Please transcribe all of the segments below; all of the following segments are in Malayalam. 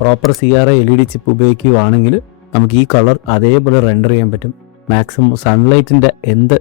പ്രോപ്പർ CRI LED ചിപ്പ് ഉപയോഗിക്കുകയാണെങ്കിൽ നമുക്ക് ഈ കളർ അതേപോലെ റെൻഡർ ചെയ്യാൻ പറ്റും. മാക്സിമം സൺലൈറ്റിൻ്റെ എന്ത്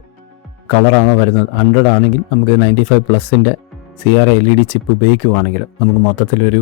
കളറാണോ വരുന്നത് 100 ആണെങ്കിൽ നമുക്ക് 95+ൻ്റെ CRI LED ചിപ്പ് ഉപയോഗിക്കുകയാണെങ്കിൽ നമുക്ക് മൊത്തത്തിലൊരു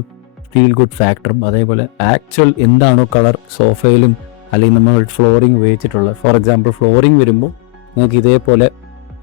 ഫീൽ ഗുഡ് ഫാക്ടറും അതേപോലെ ആക്ച്വൽ എന്താണോ കളർ സോഫയിലും അല്ലെങ്കിൽ നമ്മൾ ഫ്ലോറിങ് ഉപയോഗിച്ചിട്ടുള്ളത്. ഫോർ എക്സാമ്പിൾ ഫ്ലോറിങ് വരുമ്പോൾ നിങ്ങൾക്ക് ഇതേപോലെ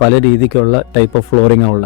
പല രീതിക്കുള്ള ടൈപ്പ് ഓഫ് ഫ്ലോറിംഗ് ഉള്ള,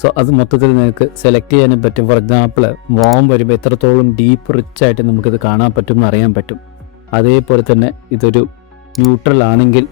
സോ അത് മൊത്തത്തിൽ നിങ്ങൾക്ക് സെലക്ട് ചെയ്യാനും പറ്റും. ഫോർ എക്സാമ്പിൾ വാം വരുമ്പോൾ എത്രത്തോളം ഡീപ്പ് റിച്ച് ആയിട്ട് നമുക്കിത് കാണാൻ പറ്റും എന്ന് അറിയാൻ പറ്റും. അതേപോലെ തന്നെ ഇതൊരു ന്യൂട്രൽ ആണെങ്കിൽ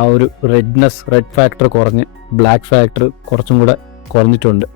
ആ ഒരു റെഡ് ഫാക്ടർ കുറഞ്ഞ് ബ്ലാക്ക് ഫാക്ടർ കുറച്ചും കൂടെ കുറഞ്ഞിട്ടുണ്ട്.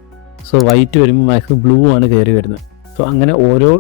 സോ വൈറ്റ് വരുമ്പോൾ മാക്സിമം ബ്ലൂ ആണ് കയറി വരുന്നത്. സോ അങ്ങനെ ഓരോ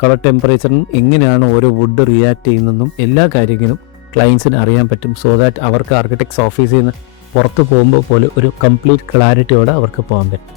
കളർ ടെമ്പറേച്ചറിനും എങ്ങനെയാണ് ഓരോ വുഡ് റിയാക്ട് ചെയ്യുന്നതെന്നും എല്ലാ കാര്യങ്ങളും ക്ലയൻസിന് അറിയാൻ പറ്റും. സോ ദാറ്റ് അവർക്ക് ആർക്കിടെക്ട്സ് ഓഫീസിൽ നിന്ന് പുറത്ത് പോകുമ്പോൾ പോലും ഒരു കംപ്ലീറ്റ് ക്ലാരിറ്റിയോടെ അവർക്ക് പോകാൻ പറ്റും.